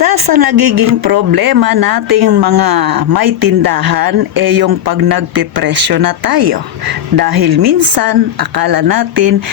Isa sa nagiging problema nating mga may tindahan yung pag nagpipresyo na tayo. Dahil minsan akala natin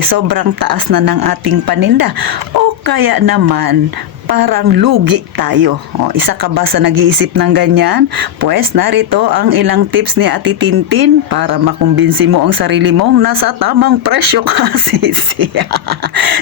sobrang taas na ng ating paninda o kaya naman parang lugi tayo. Isa ka ba sa nag-iisip ng ganyan? Pues narito ang ilang tips ni Ate Tintin para makumbinsi mo ang sarili mong nasa tamang presyo ka, sisi.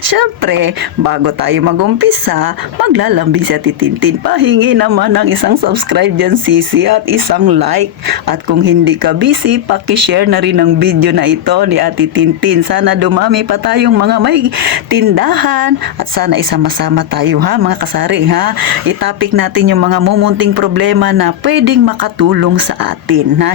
Siyempre, bago tayo mag-umpisa, maglalambing si Ate Tintin. Pahingi naman ng isang subscribe dyan, sisi, at isang like. At kung hindi ka busy, pakishare na rin ang video na ito ni Ate Tintin. Sana dumami pa tayong mga may tindahan at sana isama-sama tayo, ha, mga kasari, ha. Itapik natin yung mga mumunting problema na pwedeng makatulong sa atin na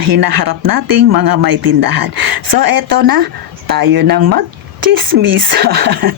hinaharap nating mga may tindahan. So, eto na, tayo nang chismisan.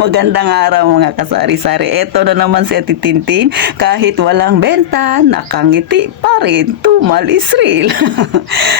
Magandang araw mga kasari-sari. Ito na naman si Ate Tintin. Kahit walang benta, nakangiti pa rin. Tumal is real.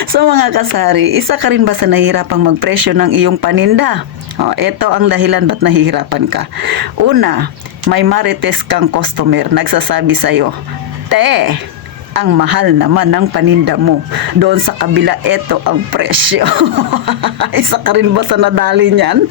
So mga kasari, isa ka rin ba sa nahihirapang magpresyo ng iyong paninda? Ito ang dahilan ba't nahihirapan ka. Una, may marites kang customer. Nagsasabi sa'yo, "Te, ang mahal naman ng paninda mo. Doon sa kabila, eto ang presyo." Isa ka rin ba sa nadali niyan?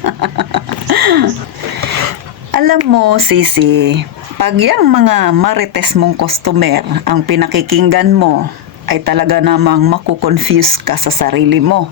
Alam mo, sisi, pag yung mga marites mong customer ang pinakikinggan mo, ay talaga namang makukonfuse ka sa sarili mo.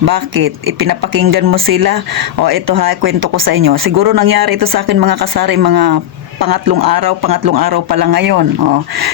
Bakit? Ipinapakinggan mo sila. Ito ha, kwento ko sa inyo. Siguro nangyari ito sa akin mga kasari, mga pangatlong araw pa lang ngayon.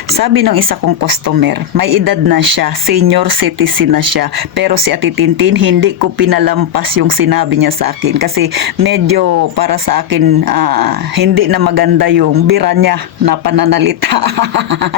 Sabi ng isa kong customer, may edad na siya, senior citizen na siya, pero si Ate Tintin, hindi ko pinalampas yung sinabi niya sa akin kasi medyo para sa akin, hindi na maganda yung bira niya na pananalita.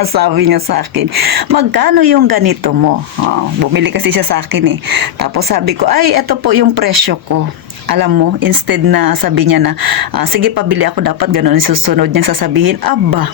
Sabi niya sa akin, "Magkano yung ganito mo?" Bumili kasi siya sa akin eh. Tapos sabi ko, "Ay, ito po yung presyo ko." Alam mo, instead na sabi niya na, "Sige, pabili ako," dapat ganun yung susunod niyang sasabihin. Aba,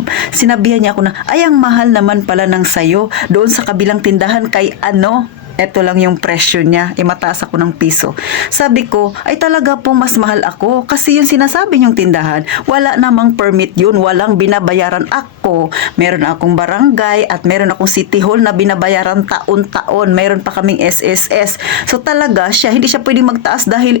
sinabihan niya ako na, "Ay, ang mahal naman pala ng sayo. Doon sa kabilang tindahan kay ano, eto lang yung presyo niya, mataas ako ng piso." Sabi ko, "Ay talaga po mas mahal ako kasi yung sinasabi niyong tindahan, wala namang permit yun, walang binabayaran ako. Meron akong barangay at meron akong city hall na binabayaran taon-taon. Meron pa kaming SSS. So talaga siya, hindi siya pwedeng magtaas dahil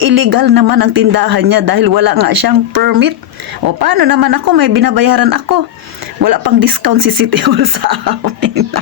illegal naman ang tindahan niya dahil wala nga siyang permit. Paano naman ako, may binabayaran ako? Wala pang discount si city hall sa amin."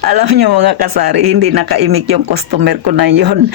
Alam niyo mga kasari, hindi nakaimik yung customer ko na yun.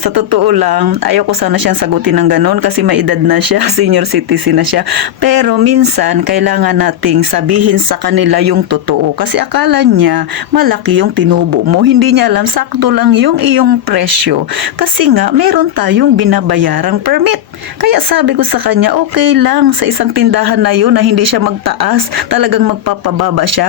Sa totoo lang, ayoko sana siyang sagutin ng ganun kasi may edad na siya, senior citizen na siya. Pero minsan, kailangan nating sabihin sa kanila yung totoo. Kasi akala niya, malaki yung tinubo mo. Hindi niya alam, sakto lang yung iyong presyo. Kasi nga, meron tayong binabayarang permit. Kaya sabi ko sa kanya, okay lang sa isang tindahan na yun na hindi siya magtaas. Talagang magpapababa siya.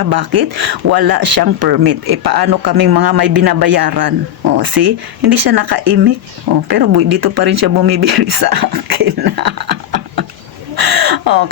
Bakit? Wala siyang permit. Paano kaming mga may binabayaran? See? Hindi siya nakaimik. Pero dito pa rin siya bumibili sa akin.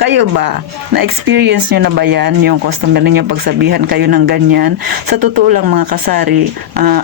Kayo ba? Na-experience nyo na ba yan? Yung customer ninyo pagsabihan kayo ng ganyan? Sa totoo lang mga kasari,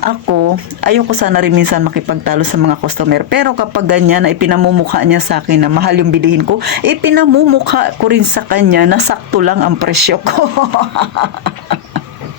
ako, ayoko sana rin minsan makipagtalo sa mga customer. Pero kapag ganyan na ipinamumukha niya sa akin na mahal yung bilihin ko, ipinamumukha ko rin sa kanya na sakto lang ang presyo ko.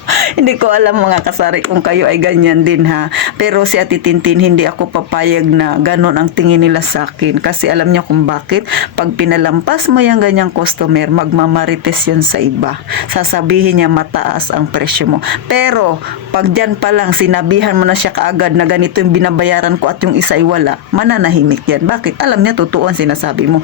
Hindi ko alam mga kasari kung kayo ay ganyan din ha. Pero si Ate Tintin, hindi ako papayag na ganon ang tingin nila sa akin. Kasi alam niyo kung bakit? Pag pinalampas mo yung ganyang customer, magmamarites yun sa iba. Sasabihin niya mataas ang presyo mo. Pero pag dyan pa lang sinabihan mo na siya kaagad na ganito yung binabayaran ko at yung isa ay wala, mananahimik yan. Bakit? Alam niya totoo ang sinasabi mo.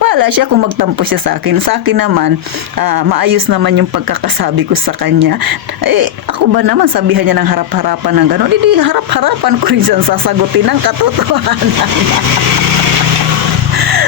Wala siya kung magtampo siya sa akin. Sa akin naman, maayos naman yung pagkakasabi ko sa kanya. Ako ba naman sabihan niya ng harap-harapan ng gano'n? Hindi harap-harapan ko rin siyang sasagutin ng katotohanan.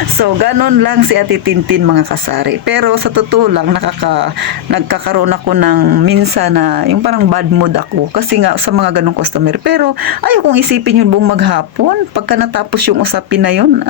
So, ganon lang si Ate Tintin mga kasari. Pero sa totoo lang, nagkakaroon ako ng minsan na yung parang bad mood ako. Kasi nga sa mga ganong customer. Pero ayaw kong isipin yun buong maghapon. Pagka natapos yung usapin na yun,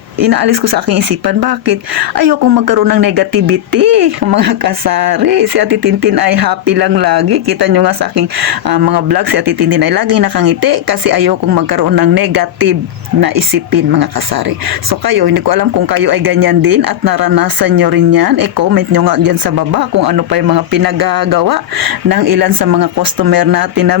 inaalis ko sa aking isipan. Bakit? Ayaw kong magkaroon ng negativity mga kasari. Si Ate Tintin ay happy lang lagi. Kita nyo nga sa aking mga vlog, si Ate Tintin ay laging nakangiti kasi ayaw kong magkaroon ng negative na isipin mga kasari. So kayo, hindi ko ko alam kung kayo ay ganyan din at naranasan nyo rin yan. Comment nyo nga dyan sa baba kung ano pa yung mga pinagagawa ng ilan sa mga customer natin na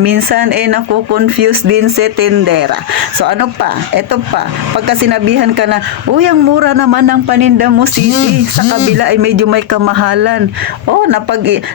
minsan naku-confuse din si tindera. So ano pa? Eto pa. Pagka sinabihan ka na, uy, ang mura naman ng paninda mo, sisi. Sa kabila ay medyo may kamahalan.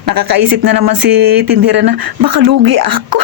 Nakakaisip na naman si tindera na, baka lugi ako.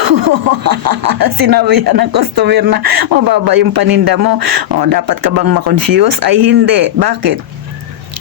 Sinabihan ng customer na mababa yung paninda mo. Dapat ka bang ma-confuse? Ay hindi. Bakit?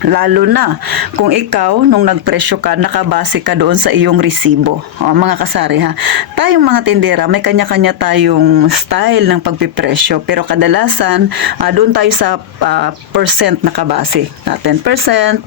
Lalo na kung ikaw, nung nagpresyo ka, nakabase ka doon sa iyong resibo. Mga kasari ha, tayong mga tindera, may kanya-kanya tayong style ng pagpipresyo. Pero kadalasan, doon tayo sa percent nakabase. 10%, 15%,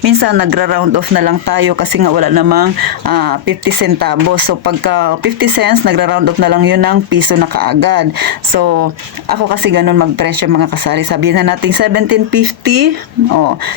minsan nagra-round off na lang tayo kasi nga wala namang 50 centavos. So pagka 50 cents, nagra-round off na lang yun ng piso na kaagad. So ako kasi ganun magpresyo mga kasari. Sabihin na natin 17.50.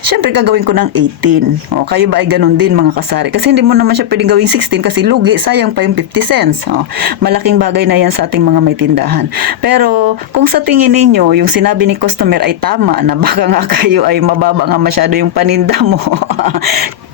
Syempre gagawin ko ng 18. Kayo ba ay ganun din mga kasari? Kasi hindi mo naman siya pwedeng gawin 16 kasi lugi, sayang pa yung 50 cents. Malaking bagay na yan sa ating mga may tindahan. Pero kung sa tingin ninyo, yung sinabi ni customer ay tama na baka nga kayo ay mababa nga masyado yung paninda mo,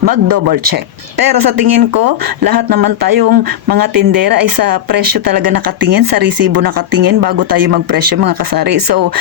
mag-double check. Pero sa tingin ko, lahat naman tayong mga tindera ay sa presyo talaga nakatingin, sa resibo nakatingin bago tayo magpresyo mga kasari. So,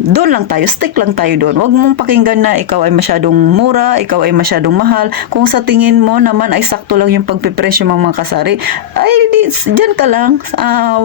doon lang tayo, stick lang tayo doon. Huwag mong pakinggan na ikaw ay masyadong mura, ikaw ay masyadong mahal. Kung sa tingin mo naman ay sakto lang yung pagpipresyo mga kasari, ay dyan ka lang.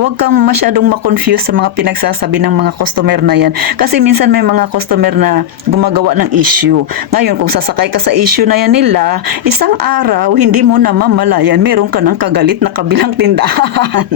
Huwag kang masyadong ma-confuse sa mga pinagsasabi ng mga customer na yan. Kasi minsan may mga customer na gumagawa ng issue. Ngayon, kung sasakay ka sa issue na yan nila, isang araw, hindi mo na mamalayan, meron ka ng kagalit na kabilang tindahan.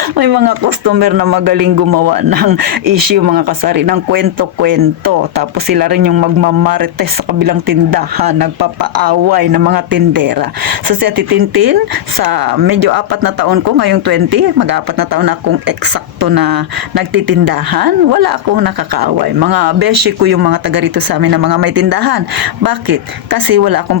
May mga customer na magaling gumawa ng issue mga kasari, ng kwento-kwento. Tapos sila rin yung magmamarites sa kabilang tindahan, nagpapaaway ng mga tindera. So si Ate Tintin, sa medyo 4 na taon ko, ngayong 20, mag-4 na taon na akong eksakto na nagtitindahan, wala akong nakakaaway. Mga beshi ko yung mga taga rito sa amin na mga may tindahan. Bakit? Kasi wala akong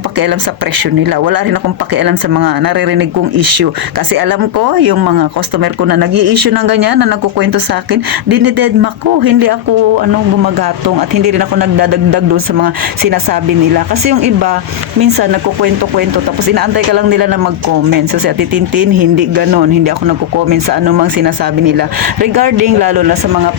pakialam sa presyo nila. Wala rin akong pakialam sa mga naririnig kong issue. Kasi alam ko, yung mga customer ko na nag-i-issue ng ganyan, na nagkukwento sa akin, dinidedma ko. Hindi ako gumagatong at hindi rin ako nagdadagdag doon sa mga sinasabi nila. Kasi yung iba, minsan nagkukwento-kwento tapos inaantay ka lang nila na mag-comment. So si Ate Tintin, hindi ganon. Hindi ako nagko-comment sa anumang sinasabi nila regarding lalo na sa mga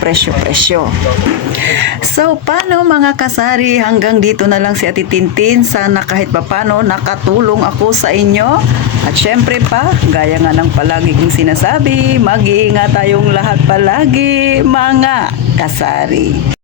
presyo-presyo. So, paano mga kasari? Hanggang dito na lang si Ate Tintin. Sana kahit papano nakatulong ako sa inyo. At syempre pa, gaya nga ng palagi kong sinasabi, mag-iingat tayong lahat palagi, mga kasari.